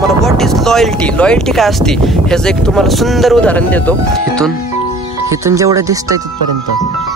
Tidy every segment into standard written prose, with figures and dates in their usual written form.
तुम्हाला what is loyalty काय असते ह्याचं एक तुम्हाला सुंदर उदाहरण देतो। इथून जेवढं दिसतंय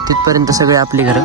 तिथपर्यंत सगळे आपली घरं।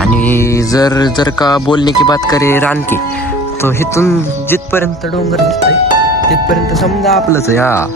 आणि जर का बोलणे की बात करे रान की, तो इथून जिथपर्यंत डोंगर दिसतंय तिथपर्यंत समजा आपलंच आहे। हा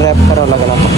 रॅप करावं लागेल आता।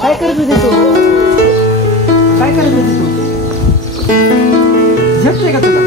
काय करत होती तू? झेपते का तुला?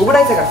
उघडायचं का?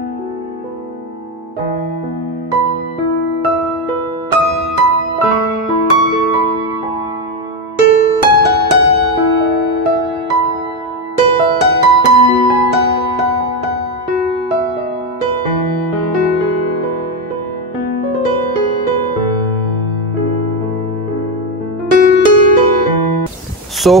सो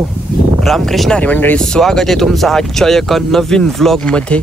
रामकृष्ण हरी मंडळी, स्वागत आहे तुमचं आजच्या एका नवीन व्लॉगमध्ये।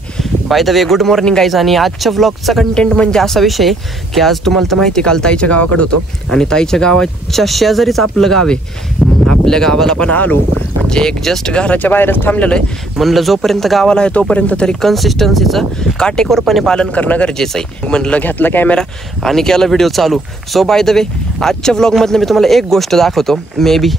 By the way good morning guys. आणि आजच्या व्लॉगचा कंटेंट म्हणजे असा विषय की आज तुम्हाला तर माहिती काल ताईच्या गावाकडे होतो आणि ताईच्या गावाच्या शेजारीच आपलं गाव आहे। आपल्या गावाला पण आलो म्हणजे एक जस्ट घराच्या बाहेरच थांबलेलो आहे। म्हणलं जोपर्यंत गावाला आहे तोपर्यंत तरी कन्सिस्टन्सीचं काटेकोरपणे पालन करणं गरजेचं आहे। म्हणलं घेतला कॅमेरा आणि केला व्हिडिओ चालू। सो बाय द वे आजच्या व्लॉगमधनं मी तुम्हाला एक गोष्ट दाखवतो। मे बी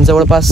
जवळपास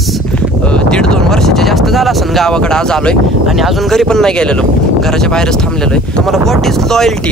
1.5-2 वर्षाच्या जास्त झाला असं गावाकडे आज आलोय आणि अजून घरी पण नाही गेलेलो, घराच्या बाहेरच थांबलेलो आहे। तुम्हाला व्हॉट इज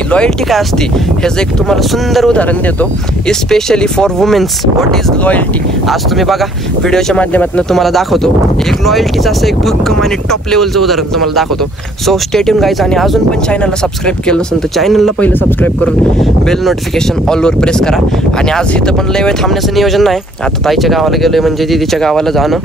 लॉयल्टी काय असते ह्याचं एक तुम्हाला सुंदर उदाहरण देतो, specially for womens. What is loyalty आज तुम्ही बघा व्हिडिओच्या माध्यमातून तुम्हाला दाखवतो एक लॉयल्टीचं असं एक भक्कम आणि टॉप लेवलचं उदाहरण तुम्हाला दाखवतो। So stay tune guys. आणि अजून पण चॅनलला सबस्क्राईब केलं नसेल तर चॅनलला पहिलं सबस्क्राईब करून बेल नोटिफिकेशन ऑलवर प्रेस करा। आणि आज इथं पण लय वेळ थांबण्याचं नियोजन नाही, आता ताईच्या गावाला गेलोय म्हणजे दीदीच्या गावाला जाणं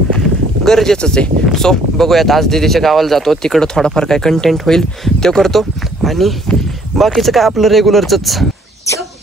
गरजेचंच आहे। सो बघूयात आज दीदीच्या गावाला जातो, तिकडं थोडाफार काय कंटेंट होईल ते करतो आणि बाकीचं काय आपलं रेग्युलरच।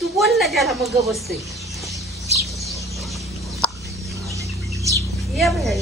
तू बोल ना त्याला मग बसते। या बाहेर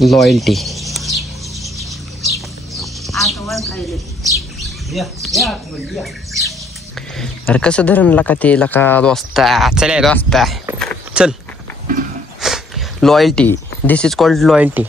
लॉयल्टी अरे कसं धरण लका ते लका दोस्ता चल दोस्ता चल। Loyalty, this is called loyalty.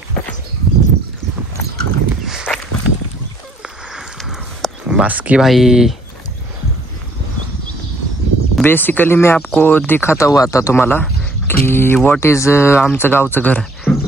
बस की भाई बेसिकली मैं आपको दिखाता हुआ आता तुम्हाला की व्हॉट इज आमचं गावचं घर।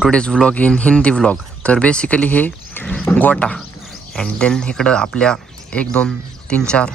Today's vlog in Hindi vlog. तर बेसिकली हे गोटा अँड देन इकडं आपल्या 1 2 3 4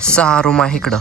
6 रूम आहे इकडं।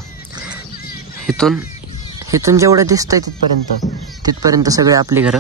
इथून जेवढं दिसतंय तिथपर्यंत सगळे आपली घरं।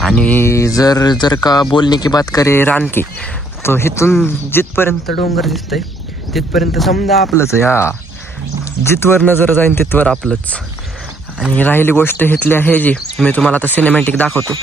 आणि जर का बोलणे की बात करे रान की, तो इथून जिथपर्यंत डोंगर दिसतंय तिथपर्यंत समजा आपलंच आहे। हा जिथवर नजर जाईन तिथवर आपलंच। आणि राहिली गोष्ट इथली आहे जी मी तुम्हाला आता सिनेमॅटिक दाखवतो,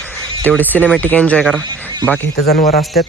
तेवढे सिनेमॅटिक एन्जॉय करा। बाकी इथं जनावर असतात,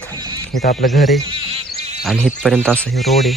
इथं आपलं घर आहे आणि इथपर्यंत असं हे रोड आहे।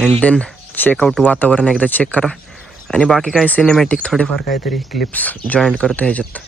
अँड देन चेकआउट वातावरण एकदा चेक करा आणि बाकी काय सिनेमॅटिक थोडेफार काहीतरी क्लिप्स जॉईंट करतो ह्याच्यात।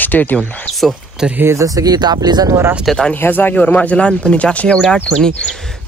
Stay tune. सो तर हे जसं की इथं आपली जनावर असतात आणि ह्या जागेवर माझ्या लहानपणीच्या अशा एवढ्या आठवणी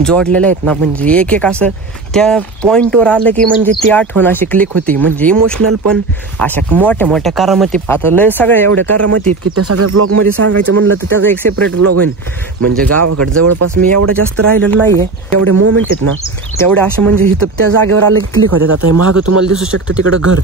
जोडलेल्या आहेत ना, म्हणजे एक असं त्या पॉईंटवर आलं की म्हणजे ती आठवण अशी क्लिक होती। म्हणजे इमोशनल पण अशा मोठ्या करामती, आता लय सगळ्या एवढ्या करामती आहेत की त्या सगळ्या ब्लॉगमध्ये सांगायचं म्हणलं तर त्याचा एक सेपरेट ब्लॉग होईल। म्हणजे गावाकडे जवळपास मी एवढं जास्त राहिलेलं नाही आहे, तेवढे मोमेंट आहेत ना तेवढ्या अशा म्हणजे इथं त्या जागेवर आलं की क्लिक होतात। आता हे मागं तुम्हाला दिसू शकतं तिकडं घर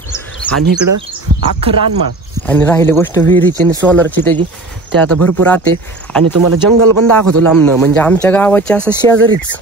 आणि इकडं अख्खं रानमाळ आणि राहिली गोष्ट विहिरीची आणि सोलरची त्याची ते आता भरपूर आते। आणि तुम्हाला जंगल पण दाखवतो लांबनं, म्हणजे आमच्या गावाच्या असं शेजारीच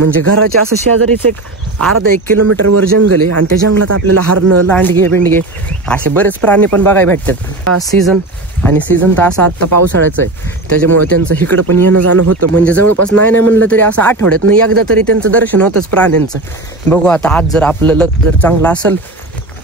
म्हणजे घराच्या असं शेजारीच एक अर्धा-1 किलोमीटरवर जंगल आहे आणि त्या जंगलात आपल्याला हरणं, लांडगे, बेंडगे असे बरेच प्राणी पण बघायला भेटतात। हा सीझन आणि सीझन तर असं आत्ता पावसाळ्याचं आहे, त्याच्यामुळे त्यांचं इकडं पण येणं जाणं होतं. म्हणजे जवळपास नाही म्हणलं तरी असं आठवड्यात नाही एकदा तरी त्यांचं दर्शन होतंच प्राण्यांचं. बघू आता आज जर आपलं लक जर चांगलं असेल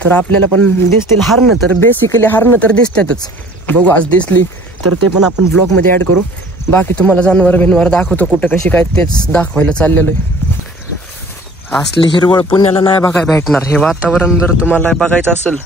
तर आपल्याला पण दिसतील हरणं. तर बेसिकली हरणं तर दिसतातच. बघू आज दिसली तर ते पण आपण ब्लॉगमध्ये ॲड करू. बाकी तुम्हाला जनावर बिनवर दाखवतो कुठं कशी काय तेच दाखवायला चाललेलं आहे. असली हिरवळ पुण्याला नाही बघायला भेटणार. हे वातावरण जर तुम्हाला बघायचं असेल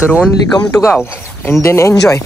तर ओनली कम टू गाव अँड देन एन्जॉय.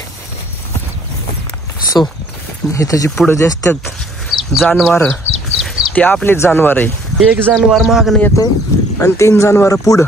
सो हे त्याची पुढं जे असतात जानवर ते आपलेच जानवर आहे. एक जानवर मागणं येतं आणि 3 जानवर पुढं.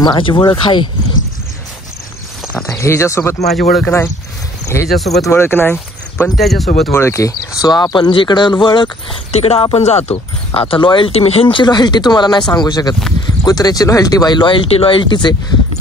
माझी ओळख आहे. आता ह्याच्यासोबत माझी ओळख नाही, ह्याच्यासोबत ओळख नाही, पण त्याच्यासोबत ओळख आहे. सो आपण जिकडं ओळख तिकडं आपण जातो. आता लॉयल्टी मी ह्यांची लॉयल्टी तुम्हाला नाही सांगू शकत. कुत्र्याची लॉयल्टी बाई लॉयल्टीच आहे,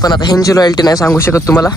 पण आता ह्यांची लॉयल्टी नाही सांगू शकत तुम्हाला.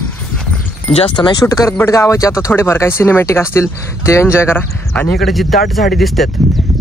जास्त नाही शूट करत, बट गावाचे आता थोडेफार काही सिनेमॅटिक असतील ते एन्जॉय करा. आणि इकडे जी दाट झाडी दिसतात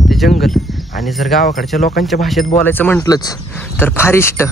ते जंगल. आणि जर गावाकडच्या लोकांच्या भाषेत बोलायचं म्हटलंच तर फॉरेस्ट.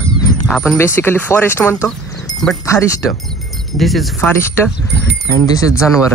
आपण बेसिकली फॉरेस्ट म्हणतो, but forest. This is forest and this is जानवर.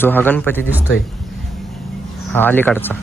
जो हा गणपती दिसतोय हा अलीकडचा,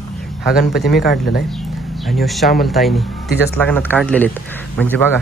हा गणपती मी काढलेला आहे. आणि श्यामलताईने तिच्याच लग्नात काढलेले आहेत. म्हणजे बघा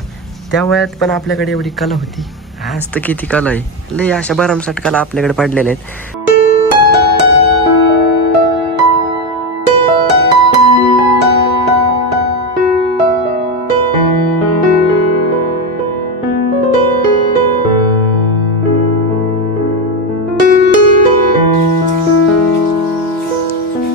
त्या वयात पण आपल्याकडे एवढी कला होती. आज तर किती कला आहे, लय अशा भरमसाठ कला आपल्याकडे पडलेल्या आहेत.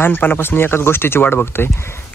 लहानपणापासून एकाच गोष्टीची वाट बघतोय,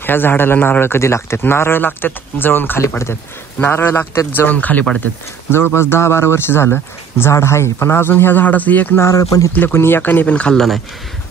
ह्या झाडाला नारळ कधी लागतात. नारळ लागतात जळून खाली पडतात, नारळ लागतात जळून खाली पडतात. जवळपास 10-12 वर्ष झालं झाड आहे, पण अजून ह्या झाडाचं एक नारळ पण इथल्या कोणी एकाने पण खाल्लं नाही.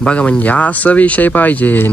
बघा म्हणजे असं विषय पाहिजे.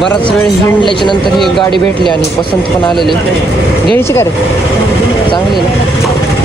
बराच वेळ हिंडल्याच्या नंतर ही गाडी भेटली आणि पसंत पण आलेली. घ्यायची का रे? चांगली ना,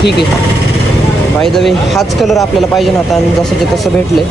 ठीक आहे. बाय द वे हाच कलर आपल्याला पाहिजे नव्हता आणि जसं ते तसं भेटले.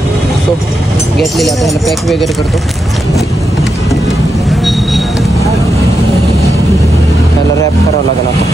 सो घेतलेले. आता ह्याला पॅक वगैरे करतो. ह्याला रॅप करावं लागेल आता.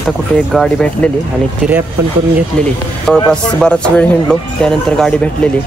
आता कुठे एक गाडी भेटलेली आणि ती रॅप पण करून घेतलेली. जवळपास बराच वेळ हिंडलो, त्यानंतर गाडी भेटलेली.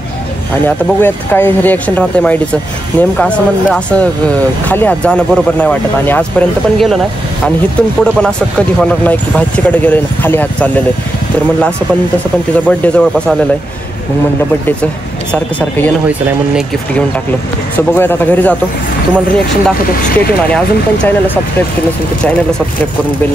आणि आता बघूयात काय रिॲक्शन राहतंय मायडीचं. नेमकं असं म्हणलं असं खाली हात जाणं बरोबर नाही वाटत. आणि आजपर्यंत पण गेलो ना, आणि इथून पुढं पण असं कधी होणार नाही की भाचीकडे गेलो ना खाली हात चाललेलं आहे. तर म्हणलं असं पण तसं पण तिचा बड्डे जवळपास आलेला आहे. मग म्हणलं बड्डेचं सारखं येणं व्हायचं नाही म्हणून एक गिफ्ट घेऊन टाकलं. सो बघूयात आता घरी जातो, तुम्हाला रिॲक्शन दाखवतो. Stay tune. आणि अजून पण चॅनलला सबस्क्राईब केलं नसेल तर चॅनलला सबस्क्राईब करून बेल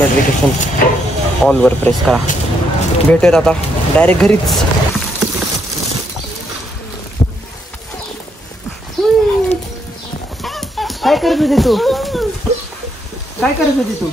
नोटिफिकेशन ऑलवर प्रेस करा. भेटूयात आता डायरेक्ट घरीच. काय करत होती तू? काय करत होती तू?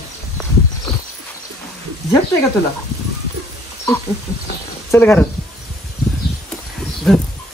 झेपतंय का तुला? चल घरात.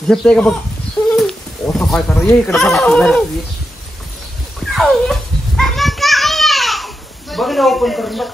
झेपतंय का बघ. काय करू, ये इकडे. बघ ना ओपन करून बघ.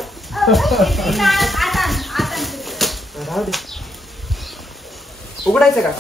राहू दे. उघडायचं का?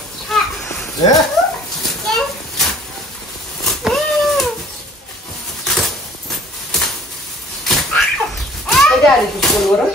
कधी आली तू स्कूलवरून?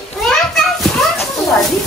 आधी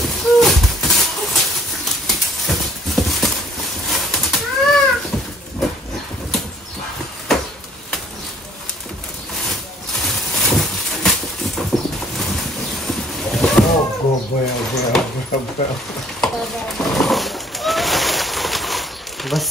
बस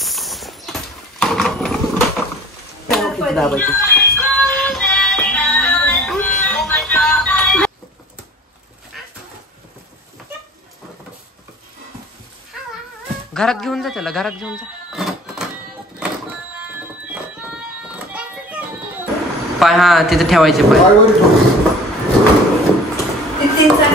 दाबायची. घरात घेऊन जा त्याला, घरात घेऊन जा. पाय हा तिथे ठेवायचे पाय.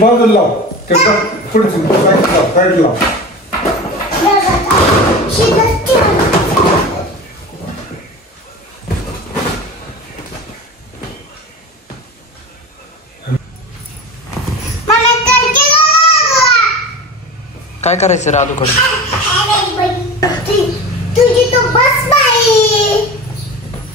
बाजूला लाव. पुढे साईड लाव. काय करायचं राधूकडे? तुझी तो बस बाई.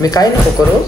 मी काय नको करू.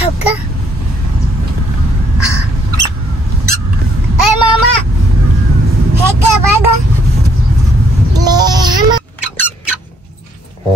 हो का? ए मामा हे काय बघा. हो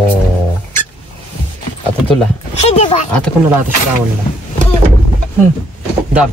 आता तुला हे दे बाई. आता कोणाला? आता श्रावणला. दाब.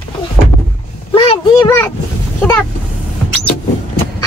माझी बात हे दाब.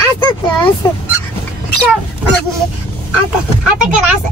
असंच असं. आता आता कर असं.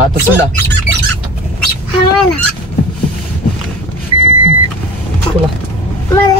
आता तुला हा मला तुला मला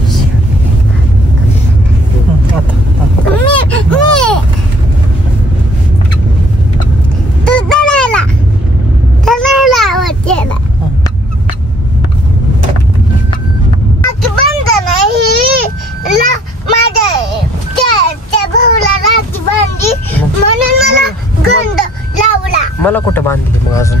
मला कुठं बांधली मग अजून?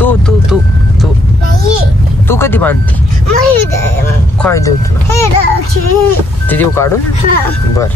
तू तू तू तू तू कधी बांधती? काय देऊ तुला? ते देऊ काढून? बर.